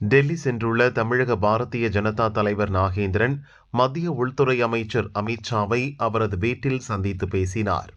டெல்லி சென்றுள்ள தமிழக பாரதிய ஜனதா தலைவர் நாகேந்திரன் மத்திய உள்துறை அமைச்சர் அமித்ஷாவை அவரது வீட்டில் சந்தித்து பேசினார்.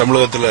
தமிழகத்தில்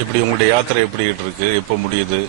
எப்படி உங்களுடைய யாத்திரை எப்படி இருக்கு, எப்போ முடியுது,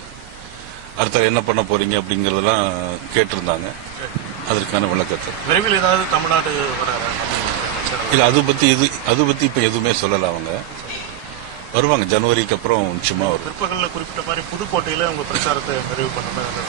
அடுத்த என்ன பண்ண போறீங்க அப்படிங்கறதெல்லாம் கேட்டிருந்தாங்க. அதற்கான விளக்கத்தை விரைவில் ஏதாவது தமிழ்நாடு இல்ல அது பத்தி இப்ப எதுவுமே சொல்லல. அவங்க வருவாங்க ஜனவரிக்கு அப்புறம் நிச்சயமா வரும். பிற்பகல்ல குறிப்பிட்ட மாதிரி புதுக்கோட்டையில உங்க பிரச்சாரத்தை நிறைவு பண்ணணும்.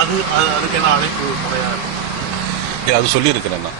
அதுக்கு என்ன அழைப்பு முறையா அது சொல்லி இருக்கிறேன் நான்.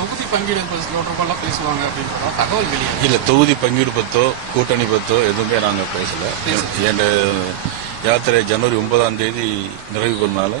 தொகுதி பங்கீடு பேசுவாங்க அப்படின்ற தகவல் வெளியே இல்ல. தொகுதி பங்கீடு பத்தோ கூட்டணி பத்தோ எதுவுமே நாங்க பேசல. என் யாத்திரை ஜனவரி 9ஆம் தேதி நிறைவு பண்ணால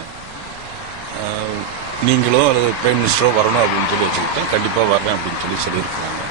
நீங்களோ அல்லது பிரைம் மினிஸ்டரோ வரணும் அப்படின்னு சொல்லி வச்சுக்கிட்டேன். கண்டிப்பா வர்றேன் அப்படின்னு சொல்லியிருக்கிறாங்க.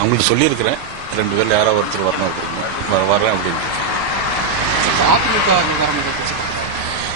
அவங்களுக்கு சொல்லியிருக்கிறேன், 2 பேர்ல யாராவது ஒருத்தர் வரணும் அப்படின்னு வர்றேன் அப்படின்னு.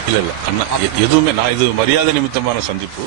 இல்ல அண்ணா எதுவுமே நான் இது மரியாதை நிமித்தமான சந்திப்பு,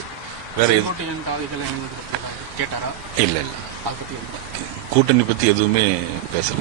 வேற எதுவும் இல்ல. கூட்டணி பத்தி எதுவுமே பேசல.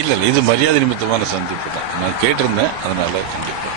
இல்ல இது மரியாதை நிமித்தமான சந்திப்பு தான். நான் கேட்டிருந்தேன், அதனால கண்டிப்பா.